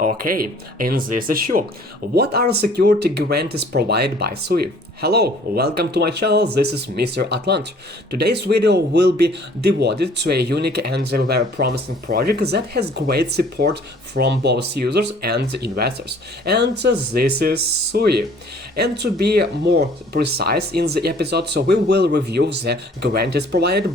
Okay, in this issue, what are security guarantees provided by SUI? Hello, welcome to my channel, this is Mr.Atlant. Today's video will be devoted to a unique and very promising project that has great support from both users and investors. And this is SUI. And to be more precise in the episode, so we will review the guarantees provided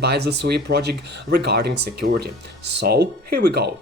by the SUI project regarding security. So, here we go.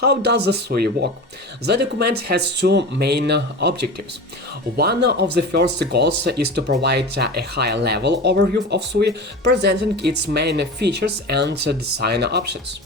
How does the SUI work? The document has two main objectives. One of the first goals is to provide a high-level overview of SUI, presenting its main features and design options.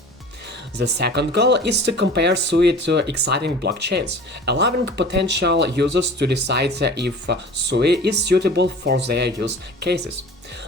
The second goal is to compare SUI to exciting blockchains, allowing potential users to decide if SUI is suitable for their use cases.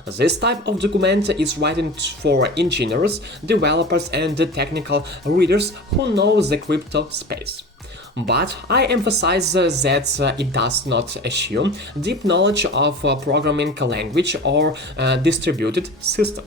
This type of document is written for engineers, developers and technical readers who know the crypto space. But I emphasize that it does not assume deep knowledge of programming language or distributed system.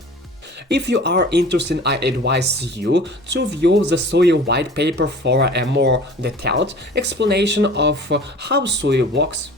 If you are interested, I advise you to view the SUI white paper for a more detailed explanation of how SUI works.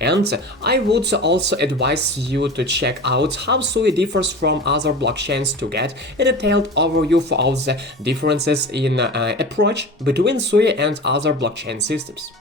And I would also advise you to check out how SUI differs from other blockchains to get a detailed overview of the differences in approach between SUI and other blockchain systems.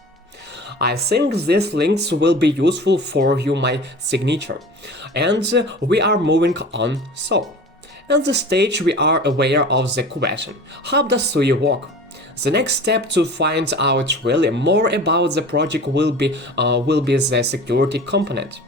I think these links will be useful for you my signature. And we are moving on. So, at this stage we are aware of the question, how does SUI work? The next step to find out really more about the project will be the security component.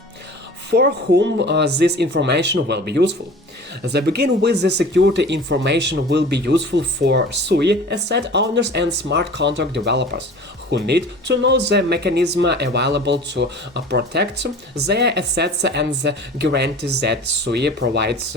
For whom this information will be useful? The begin with the security information will be useful for SUI asset owners and smart contract developers who need to know the mechanism available to protect their assets and the guarantees that SUI provides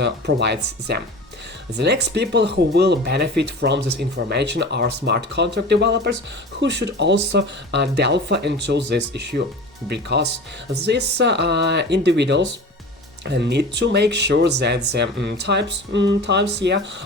them. The next people who will benefit from this information are smart contract developers who should also delve into this issue, because these individuals need to make sure that the types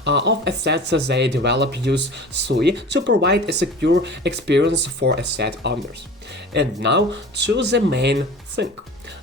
of assets they develop use SUI to provide a secure experience for asset owners. And now to the main thing,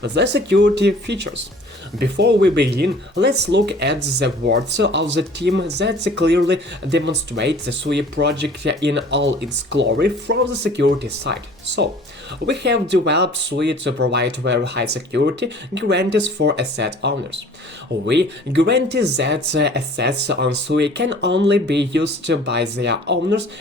the security features. Before we begin, let's look at the words of the team that clearly demonstrate the SUI project in all its glory from the security side. So, we have developed SUI to provide very high security guarantees for asset owners. We guarantee that assets on SUI can only be used by their owners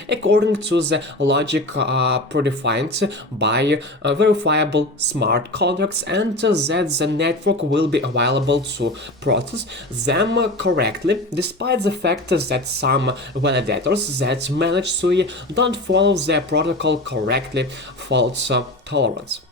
according to the logic predefined by verifiable smart contracts, and that the network will be available to process them correctly, despite the fact that some validators that manage SUI don't follow the protocol correctly. Fault tolerance.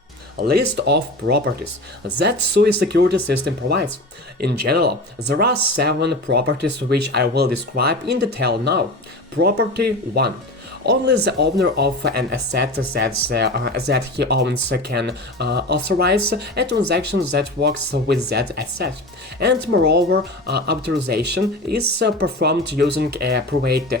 A list of properties that SUI security system provides. In general, there are 7 properties which I will describe in detail now. Property 1. Only the owner of an asset that he owns can authorize a transaction that works with that asset. And moreover, authorization is performed using a private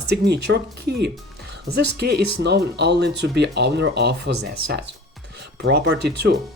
signature key. This key is known only to be owner of the asset. Property 2.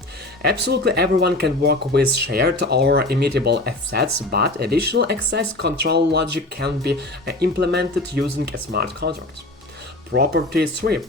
Absolutely everyone can work with shared or immutable assets, but additional access control logic can be implemented using a smart contract. Property 3.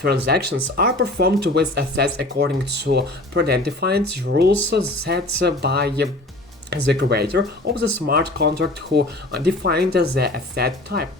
Transactions are performed with assets according to predefined rules set by the creator of the smart contract who defined the asset type.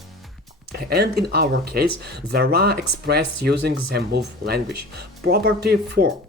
And in our case, they are expressed using the move language. Property 4.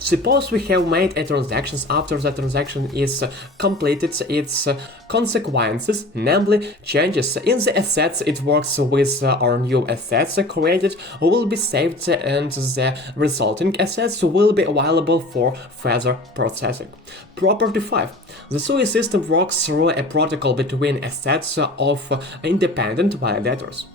Suppose we have made a transaction. After the transaction is completed, its consequences, namely changes in the assets it works with or new assets created, will be saved and the resulting assets will be available for further processing. Property 5. The SUI system works through a protocol between assets of independent validators.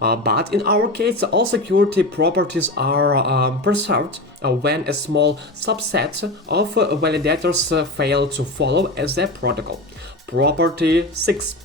But in our case, all security properties are preserved when a small subset of validators fail to follow the protocol. Property 6.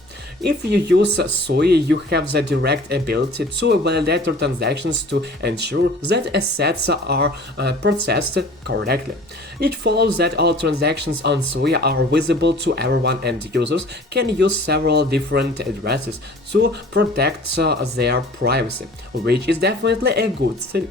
If you use SUI, you have the direct ability to validate transactions to ensure that assets are processed correctly. It follows that all transactions on SUI are visible to everyone, and users can use several different addresses to protect their privacy, which is definitely a good thing.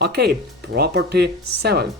Okay, property 7.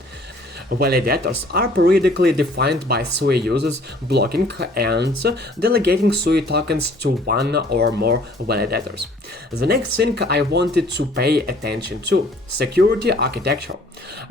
Validators are periodically defined by SUI users blocking and delegating SUI tokens to one or more validators. The next thing I wanted to pay attention to: security architecture.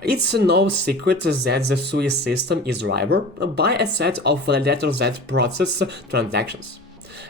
It's no secret that the SUI system is driven by a set of validators that process transactions.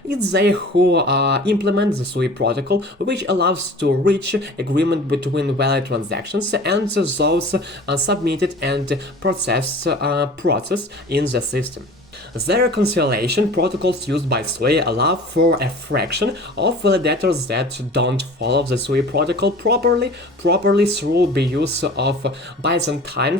It's they who implement the SUI protocol, which allows to reach agreement between valid transactions and those submitted and processed in the system. The reconciliation protocols used by SUI allow for a fraction of validators that don't follow the SUI protocol properly through the use of Byzantine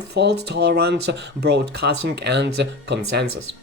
fault-tolerant broadcasting and consensus.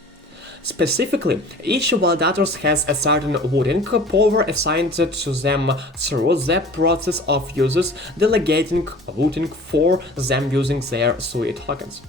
Specifically, each validator has a certain voting power assigned to them through the process of users delegating voting for them using their SUI tokens.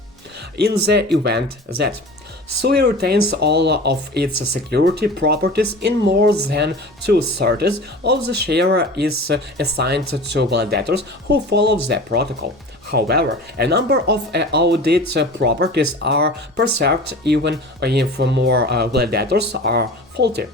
In the event that SUI retains all of its security properties, in more than 2/3 of the share is assigned to validators who follow the protocol. However, a number of audit properties are preserved even if more validators are faulty.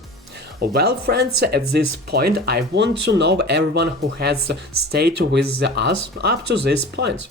Well, friends, at this point I want to know everyone who has stayed with us up to this point.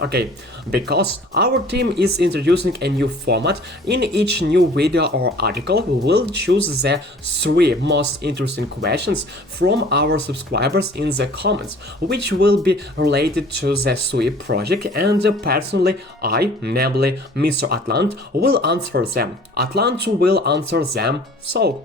Okay, because our team is introducing a new format, in each new video or article we will choose the 3 most interesting questions from our subscribers in the comments, which will be related to the SUI project, and personally I, namely Mr.Atlant, will answer them. Atlant will answer them. So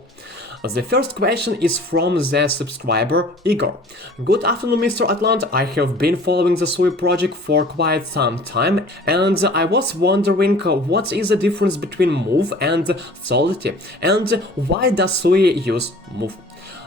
the first question is from the subscriber Igor. Good afternoon, Mr.Atlant. I have been following the SUI project for quite some time, and I was wondering what is the difference between move and solidity, and why does SUI use move?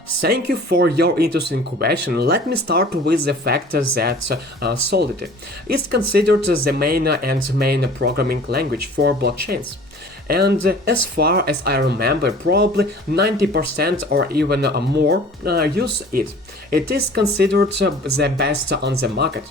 Thank you for your interesting question. Let me start with the fact that Solidity is considered the main programming language for blockchains. And as far as I remember, probably 90% or even more use it. It is considered the best on the market.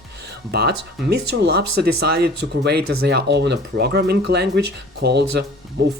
But Mysten Labs decided to create their own programming language called Move.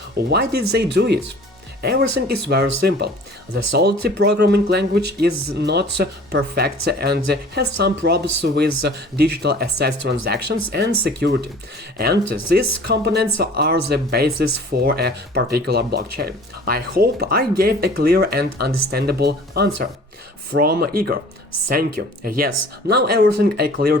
Why did they do it? Everything is very simple. The Solidity programming language is not perfect and has some problems with digital asset transactions and security. And these components are the basis for a particular blockchain. I hope I gave a clear and understandable answer. From Igor. Thank you. Yes, now everything is clear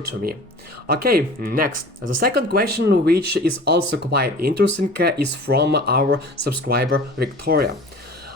to me. Okay, next. The second question, which is also quite interesting, is from our subscriber Victoria.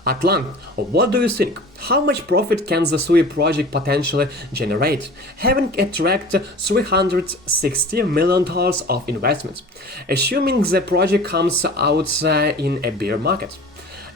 Atlant, what do you think? How much profit can the SUI project potentially generate, having attracted $360 million of investments, assuming the project comes out in a bear market?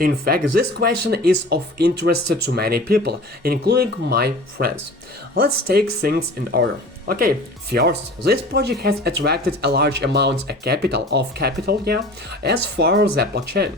In fact, this question is of interest to many people, including my friends. Let's take things in order. Okay, first, this project has attracted a large amount of capital, as for the blockchain.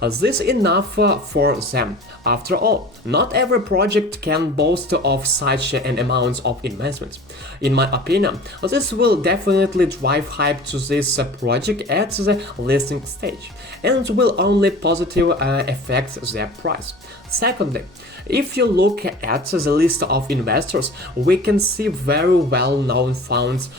This is enough for them. After all, not every project can boast of such an amount of investment. In my opinion, this will definitely drive hype to this project at the listing stage, and will only positively affect their price. Secondly, if you look at the list of investors, we can see very well-known funds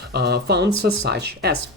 such as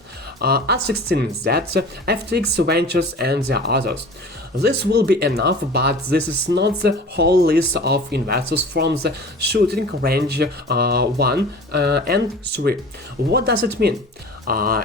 A16Z, FTX Ventures, and the others. This will be enough, but this is not the whole list of investors from the shooting range 1 and 3. What does it mean?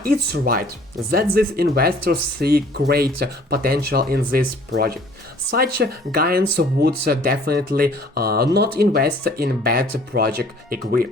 It's right that these investors see great potential in this project. Such giants would definitely not invest in bad project, agree.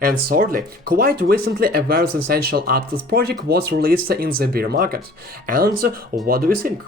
And thirdly, quite recently a very substantial Atlas project was released in the bear market. And what do you think?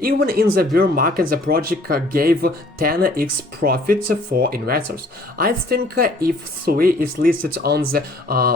Even in the bear market, the project gave 10x profits for investors. I think if SUI is listed on the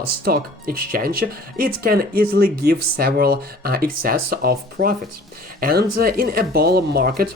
stock exchange, it can easily give several excess of profits. And in a bull market,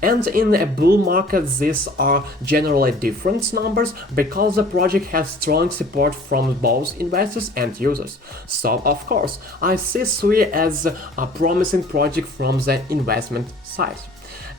and in a bull market, these are generally different numbers because the project has strong support from both investors and users. So, of course, I see SUI as a promising project from the investment side.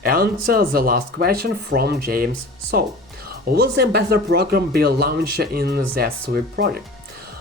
And the last question from James. So, will the ambassador program be launched in the SUI project?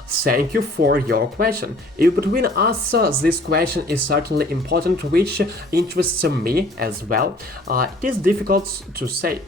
Thank you for your question. In between us, this question is certainly important, which interests me as well. It is difficult to say.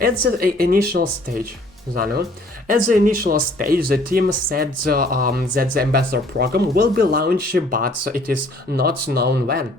At the initial stage, At the initial stage, the team said that the ambassador program will be launched, but it is not known when.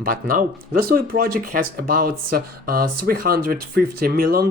But now, the SUI project has about $350 million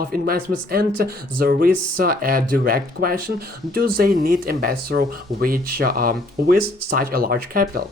of investments, and there is a direct question: do they need ambassador with such a large capital?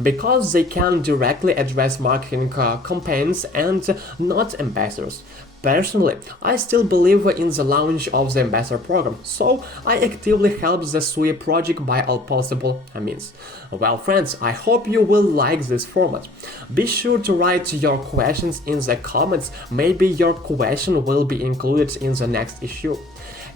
Because they can directly address marketing campaigns and not ambassadors. Personally, I still believe in the launch of the ambassador program, so I actively help the SUI project by all possible means. Well, friends, I hope you will like this format. Be sure to write your questions in the comments, maybe your question will be included in the next issue.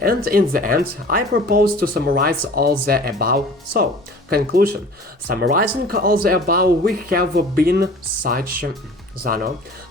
And in the end, I propose to summarize all the above. So, conclusion. Summarizing all the above, we have been such...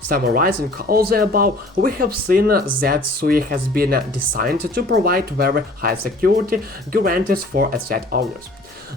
Summarizing all the above, we have seen that SUI has been designed to provide very high security guarantees for asset owners.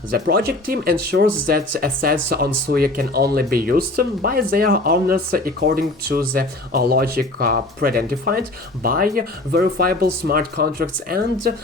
The project team ensures that assets on SUI can only be used by their owners according to the logic pre-identified by verifiable smart contracts, and that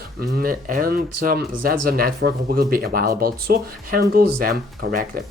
the network will be available to handle them correctly.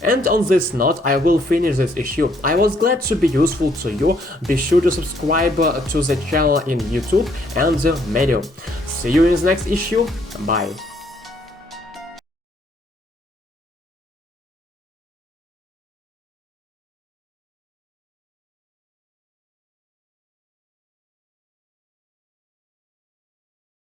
And on this note, I will finish this issue. I was glad to be useful to you. Be sure to subscribe to the channel in YouTube and Medium. See you in the next issue. Bye.